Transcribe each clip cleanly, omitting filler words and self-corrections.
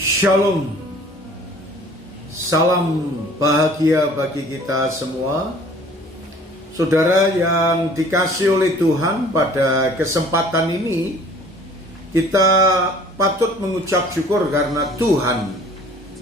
Shalom, salam bahagia bagi kita semua. Saudara yang dikasihi oleh Tuhan, pada kesempatan ini kita patut mengucap syukur karena Tuhan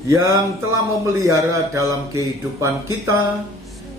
yang telah memelihara dalam kehidupan kita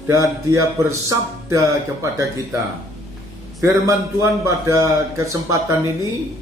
dan Dia bersabda kepada kita. Firman Tuhan pada kesempatan ini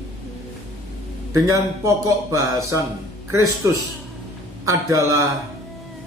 dengan pokok bahasan Kristus adalah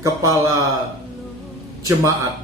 kepala jemaat.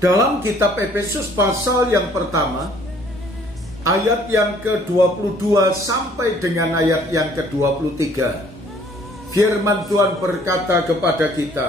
Dalam kitab Efesus pasal yang pertama, ayat yang ke-22 sampai dengan ayat yang ke-23, firman Tuhan berkata kepada kita,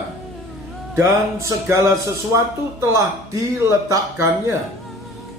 dan segala sesuatu telah diletakkannya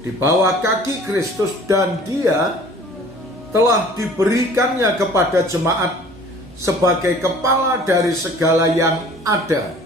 di bawah kaki Kristus, dan Dia telah diberikannya kepada jemaat sebagai kepala dari segala yang ada.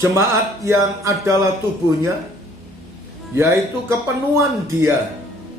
Jemaat yang adalah tubuhnya, yaitu kepenuhan Dia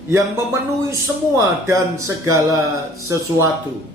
yang memenuhi semua dan segala sesuatu.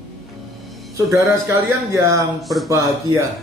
Saudara sekalian yang berbahagia,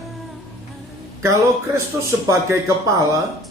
kalau Kristus sebagai kepala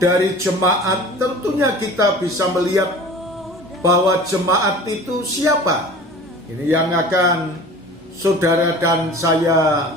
dari jemaat, tentunya kita bisa melihat bahwa jemaat itu siapa? Ini yang akan saudara dan saya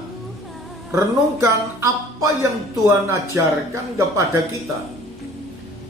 renungkan, apa yang Tuhan ajarkan kepada kita.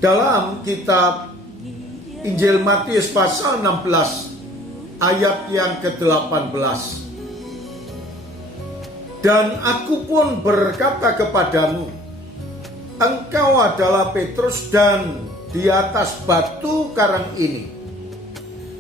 Dalam kitab Injil Matius pasal 16 ayat yang ke-18. Dan aku pun berkata kepadamu, engkau adalah Petrus, dan di atas batu karang ini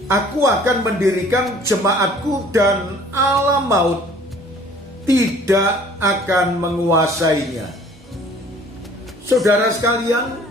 aku akan mendirikan jemaatku, dan alam maut tidak akan menguasainya. Saudara sekalian,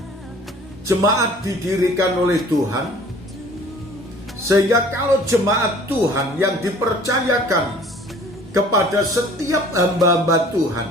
jemaat didirikan oleh Tuhan, sehingga kalau jemaat Tuhan yang dipercayakan kepada setiap hamba-hamba Tuhan,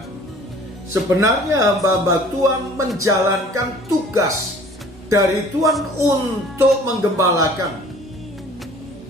sebenarnya hamba-hamba Tuhan menjalankan tugas dari Tuhan untuk menggembalakan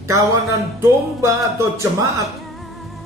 kawanan domba atau jemaat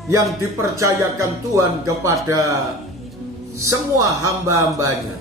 yang dipercayakan Tuhan kepada semua hamba-hambanya.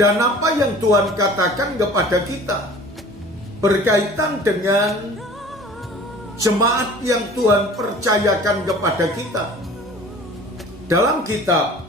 Dan apa yang Tuhan katakan kepada kita berkaitan dengan jemaat yang Tuhan percayakan kepada kita. Dalam kitab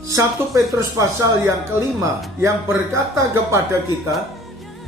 1 Petrus pasal yang kelima, yang berkata kepada kita,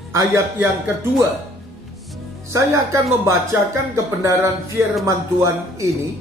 ayat yang kedua, saya akan membacakan kebenaran firman Tuhan ini.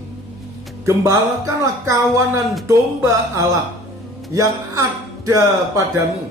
Gembalakanlah kawanan domba Allah yang ada padamu,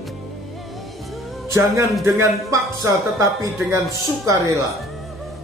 jangan dengan paksa tetapi dengan sukarela,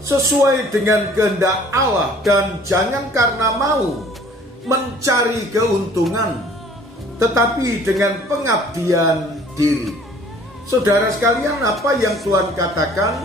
sesuai dengan kehendak Allah, dan jangan karena mau mencari keuntungan, tetapi dengan pengabdian diri. Saudara sekalian, apa yang Tuhan katakan,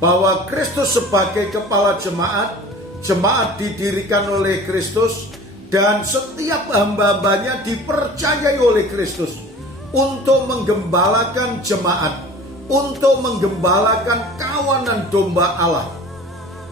bahwa Kristus sebagai kepala jemaat, jemaat didirikan oleh Kristus, dan setiap hamba-hambanya dipercayai oleh Kristus untuk menggembalakan jemaat, untuk menggembalakan kawanan domba Allah.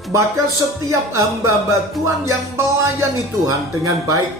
Maka setiap hamba-hamba Tuhan yang melayani Tuhan dengan baik,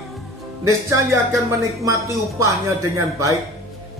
niscaya akan menikmati upahnya dengan baik.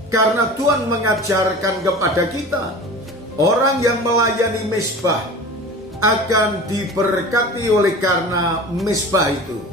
Karena Tuhan mengajarkan kepada kita, orang yang melayani mezbah akan diberkati oleh karena mezbah itu.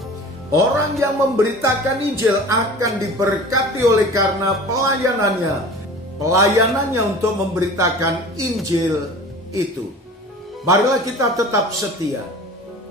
Orang yang memberitakan Injil akan diberkati oleh karena pelayanannya untuk memberitakan Injil itu. Marilah kita tetap setia,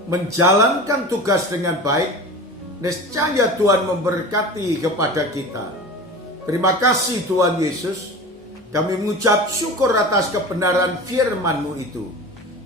menjalankan tugas dengan baik, niscaya Tuhan memberkati kepada kita. Terima kasih Tuhan Yesus, kami mengucap syukur atas kebenaran firman-Mu itu.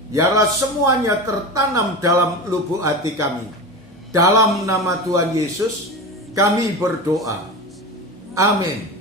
Biarlah semuanya tertanam dalam lubuk hati kami. Dalam nama Tuhan Yesus kami berdoa. Amin.